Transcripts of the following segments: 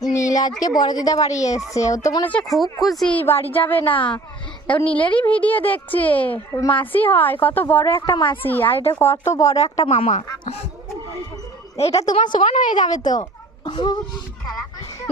নীল আজকে বড় দিদা বাড়ি এসছে, ও তো মনে হচ্ছে খুব খুশি, বাড়ি যাবে না। এবার নীলেরই ভিডিও দেখছে, মাসি হয়, কত বড় একটা মাসি, আর এটা কত বড় একটা মামা। এটা তোমার সমান হয়ে যাবে তো।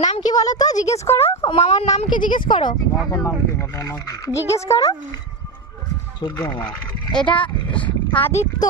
নাম কি বলো তো, জিজ্ঞেস করো মামার নাম কি, জিজ্ঞেস করো, জিজ্ঞেস করো। এটা আদিত্য।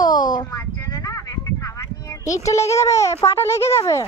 ইটটা লেগে যাবে, পাটা লেগে যাবে।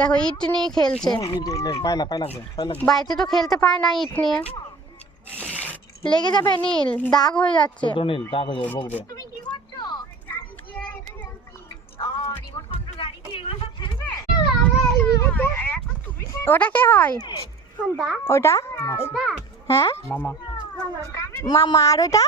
দেখো ইট নিয়ে খেলছে, বাড়িতে তো খেলতে পায় না ইট নিয়ে, লেগে যাবে নীল, দাগ হয়ে যাচ্ছে। ওটা কে হয়? ওটা হ্যাঁ মামা, আর ওইটা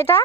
এটা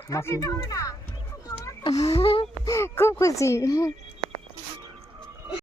খুব খুশি।